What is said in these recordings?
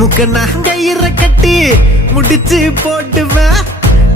முக்க நாங்கயிற கட்டி முடிச்சு போட்டுவேன்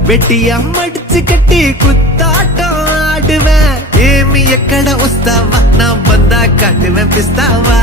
வெட்டியா மடிச்சு கட்டி குத்தாட்டம் ஆடுவேன் ఏమి ఎక్కడ వస్తావా నా బందా కాటువేం పిస్తావా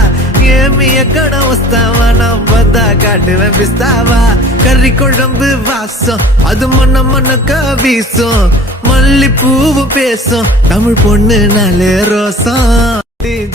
ఏమి ఎక్కడ వస్తావా నా బందా కాటువేం పిస్తావా కర్రీ కొழம்பு வாசம் அது மனக்க வீசும் மல்லி பூவு பேசும் தமிழ் பொண்ணு நாளே ரோசம்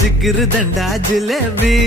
ஜிகிரு தண்டா ஜிலேபி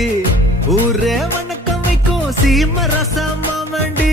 ஊரே வணக்கம் வைக்கும் சீம ரசம் மாமண்டி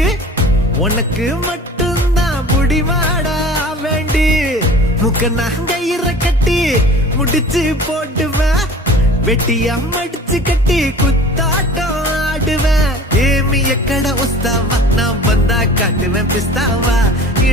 உனக்கு மட்டும்தான் புடிவாடா வேண்டி முக்க நாங்கயிற கட்டி முடிச்சு போட்டுவேன் வெட்டியா மடிச்சு கட்டி குத்தாட்டம் ஆடுவேன் ఏమి ఎక్కడ వస్తావా నా బందా కాటువేం పిస్తావా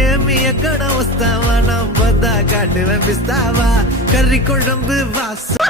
ఏమి ఎక్కడ వస్తావా నా బందా కాటువేం పిస్తావా కర్రీ కొழம்பு வாசம்.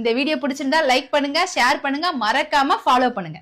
இந்த வீடியோ பிடிச்சிருந்தா லைக் பண்ணுங்க, ஷேர் பண்ணுங்க, மறக்காம ஃபாலோ பண்ணுங்க.